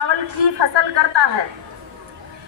चावल की फसल करता है,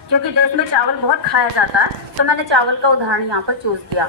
क्योंकि देश में चावल बहुत खाया जाता है, तो मैंने चावल का उदाहरण यहाँ पर चूज किया।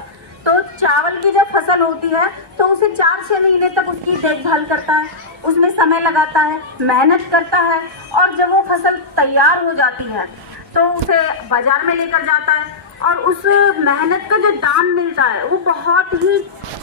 तो चावल की जब फसल होती है तो उसे 4-6 महीने तक उसकी देखभाल करता है, उसमें समय लगाता है, मेहनत करता है, और जब वो फसल तैयार हो जाती है तो उसे बाजार में लेकर जाता है, और उस मेहनत का जो दाम मिलता है वो बहुत ही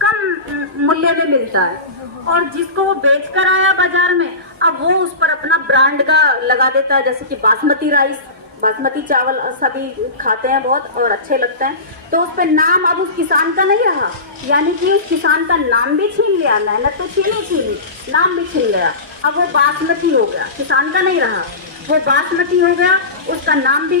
कम मूल्य में मिलता है। और जिसको वो बेच कर आया बाजार में, अब वो उस पर अपना ब्रांड का लगा देता है, जैसे कि बासमती राइस, बासमती चावल सभी खाते हैं बहुत और अच्छे लगते हैं, तो उस पर नाम अब उस किसान का नहीं रहा, यानी कि उस किसान का नाम भी छीन लिया, मेहनत तो छीनी, नाम भी छीन गया। अब वो बासमती हो गया, किसान का नहीं रहा, वो बासमती हो गया, उसका नाम भी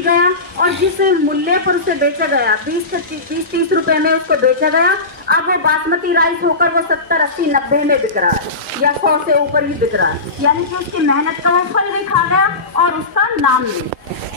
गया, और जिस मूल्य पर उसे बेचा गया 20-30 रुपए में उसको बेचा गया, अब वो बासमती राइस होकर वो 70-80-90 में बिक रहा है, या 100 से ऊपर ही बिक रहा है, यानी कि उसकी मेहनत का वो फल भी खा गया और उसका नाम भी।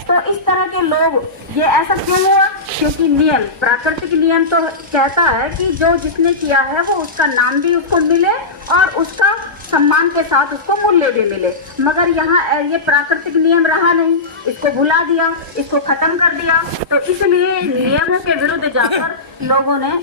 तो इस तरह के लोग, ये ऐसा क्यों हुआ? क्योंकि नियम, प्राकृतिक नियम तो कहता है कि जो जिसने किया है वो उसका नाम भी उसको मिले और उसका सम्मान के साथ उसको मूल्य भी मिले। मगर यहाँ ये प्राकृतिक नियम रहा नहीं, इसको भुला दिया, इसको खत्म कर दिया। तो इसलिए नियमों के विरुद्ध जाकर लोगों ने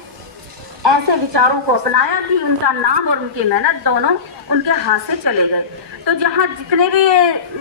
ऐसे विचारों को अपनाया कि उनका नाम और उनकी मेहनत दोनों उनके हाथ से चले गए। तो जहाँ जितने भी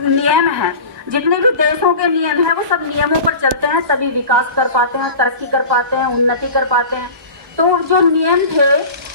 नियम हैं, जितने भी देशों के नियम हैं, वो सब नियमों पर चलते हैं, तभी विकास कर पाते हैं, तरक्की कर पाते हैं, उन्नति कर पाते हैं। तो जो नियम थे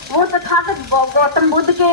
वो तथागत गौतम बुद्ध के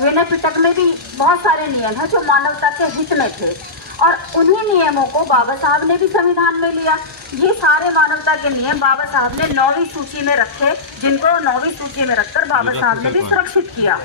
विनय पिटक में भी बहुत सारे नियम हैं जो मानवता के हित में थे, और उन्हीं नियमों को बाबा साहब ने भी संविधान में लिया। ये सारे मानवता के नियम बाबा साहब ने 9वीं सूची में रखे, जिनको 9वीं सूची में रखकर बाबा साहब ने भी सुरक्षित किया,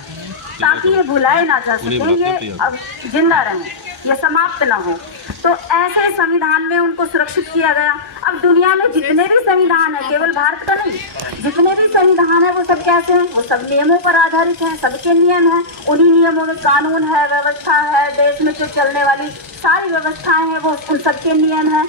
ताकि ये भुलाए ना जा सके, ये अब जिंदा रहें, ये समाप्त ना हो। तो ऐसे संविधान में उनको सुरक्षित किया गया। अब दुनिया में जितने भी संविधान है, केवल भारत का नहीं, जितने भी संविधान है वो सब कैसे हैं? वो सब नियमों पर आधारित हैं, सबके नियम हैं, उन्हीं नियमों में कानून है, व्यवस्था है, देश में जो चलने वाली सारी व्यवस्थाएं हैं वो उन सबके नियम हैं।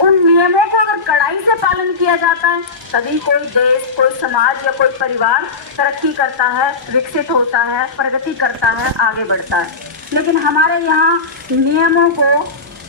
उन नियमों को अगर कड़ाई से पालन किया जाता है तभी कोई देश, कोई समाज या कोई परिवार तरक्की करता है, विकसित होता है, प्रगति करता है, आगे बढ़ता है। लेकिन हमारे यहाँ नियमों को,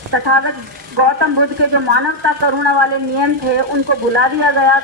तथागत गौतम बुद्ध के जो मानवता करुणा वाले नियम थे उनको भुला दिया गया,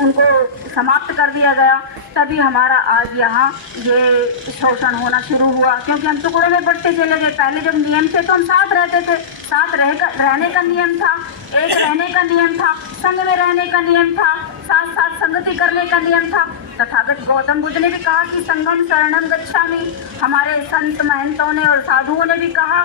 उनको समाप्त कर दिया गया, तभी हमारा आज यहाँ ये शोषण होना शुरू हुआ। क्योंकि हम टुकड़ों में बढ़ते चले गए। पहले जब नियम थे तो हम साथ रहते थे, साथ रहने का नियम था, एक रहने का नियम था, संग में रहने का नियम था, साथ साथ संगति करने का नियम था। तथागत गौतम बुद्ध ने भी कहा कि संगम शरणम गच्छामि। हमारे संत महंतों ने और साधुओं ने भी कहा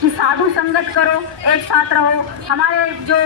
कि साधु संगत करो, एक साथ रहो। हमारे जो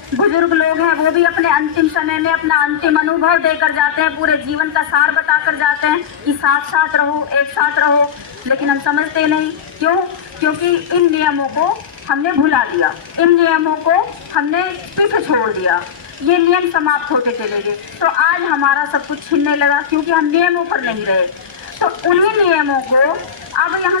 बुजुर्ग लोग हैं वो भी अपने अंतिम समय में अपना अंतिम अनुभव देकर जाते हैं, पूरे जीवन का सार बताकर जाते हैं कि साथ साथ रहो, एक साथ रहो। लेकिन हम समझते नहीं, क्यों? क्योंकि इन नियमों को हमने भुला दिया, इन नियमों को हमने पीछे छोड़ दिया, ये नियम समाप्त होते चले गए। तो आज हमारा सब कुछ छिनने लगा, क्योंकि हम नियमों पर नहीं रहे। तो उन्हीं नियमों को अब यहाँ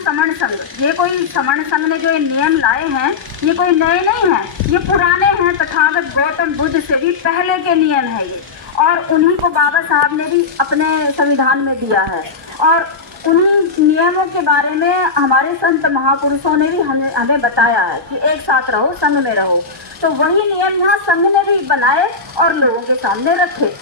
समण संघ, ये कोई समण संघ ने जो ये नियम लाए हैं ये कोई नए नहीं हैं, ये पुराने हैं, तथागत गौतम बुद्ध से भी पहले के नियम है ये, और उन्हीं को बाबा साहब ने भी अपने संविधान में दिया है। और उन्हीं नियमों के बारे में हमारे संत महापुरुषों ने भी हमें बताया है कि एक साथ रहो, संघ में रहो। तो वही नियम यहाँ संघ ने भी बनाए और लोगों के सामने रखे,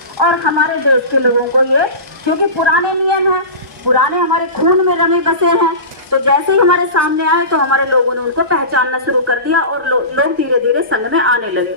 और हमारे देश के लोगों को ये, क्योंकि पुराने नियम हैं, पुराने हमारे खून में रमे बसे हैं, तो जैसे ही हमारे सामने आए तो हमारे लोगों ने उनको पहचानना शुरू कर दिया और लोग धीरे धीरे संघ में आने लगे।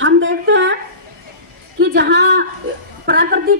हम देखते हैं कि जहाँ प्रकृति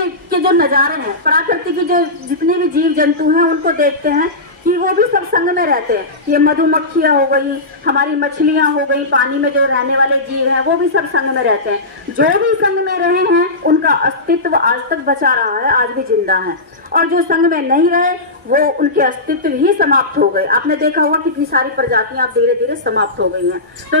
के जो नज़ारे हैं, प्रकृति की जो जितने भी जीव जंतु हैं उनको देखते हैं कि वो भी सब संग में रहते हैं। ये मधुमक्खियाँ हो गई, हमारी मछलियाँ हो गई, पानी में जो रहने वाले जीव हैं वो भी सब संग में रहते हैं। जो भी संग में रहे हैं उनका अस्तित्व आज तक बचा रहा है, आज भी जिंदा है, और जो संग में नहीं रहे वो उनके अस्तित्व ही समाप्त हो गए। आपने देखा होगा कितनी सारी प्रजातियां अब धीरे धीरे समाप्त हो गई हैं। तो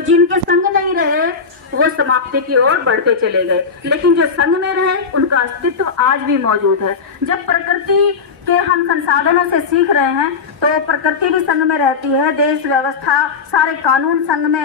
जिनके संग नहीं रहे वो समाप्ति की ओर बढ़ते चले गए, लेकिन जो संग में रहे उनका अस्तित्व आज भी मौजूद है। जब प्रकृति के हम संसाधनों से सीख रहे हैं तो प्रकृति भी संग में रहती है, देश व्यवस्था सारे कानून संग में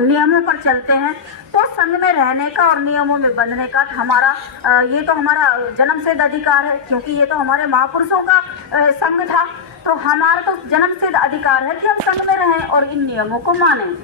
नियमों पर चलते हैं। तो संग में रहने का और नियमों में बंधने का हमारा ये तो हमारा जन्मसिद्ध अधिकार है, क्योंकि ये तो हमारे महापुरुषों का संग था। तो हमारा तो जन्मसिद्ध अधिकार है कि हम संघ में रहें और इन नियमों को मानें।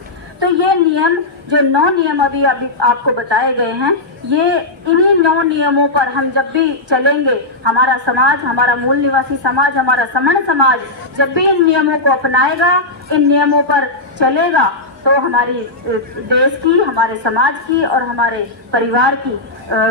तो ये नियम, जो 9 नियम अभी आपको बताए गए हैं, ये इन्हीं 9 नियमों पर हम जब भी चलेंगे, हमारा समाज, हमारा मूल निवासी समाज, हमारा समण समाज जब भी इन नियमों को अपनाएगा, इन नियमों पर चलेगा, तो हमारी देश की, हमारे समाज की और हमारे परिवार की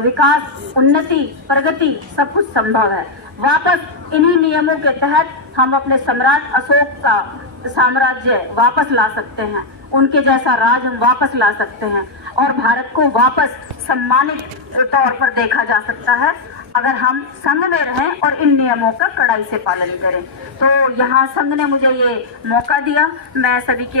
विकास, उन्नति, प्रगति सब कुछ संभव है। वापस इन्हीं नियमों के तहत हम अपने सम्राट अशोक का साम्राज्य वापस ला सकते हैं, उनके जैसा राज हम वापस ला सकते हैं और भारत को वापस सम्मानित तौर पर देखा जा सकता है अगर हम संघ में रहें और इन नियमों का कड़ाई से पालन करें। तो यहाँ संघ ने मुझे ये मौका दिया, मैं सभी की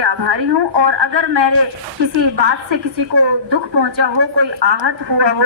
आभारी हूँ। और अगर मेरे किसी बात से किसी को दुख पहुँचा हो, कोई आहत हुआ हो,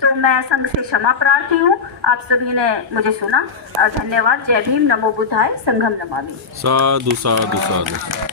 तो मैं संघ से क्षमा प्रार्थी हूँ। आप सभी ने मुझे सुना, धन्यवाद। जय भीम, नमो बुद्धाय, संघम नमामि। साधु साधु साधु।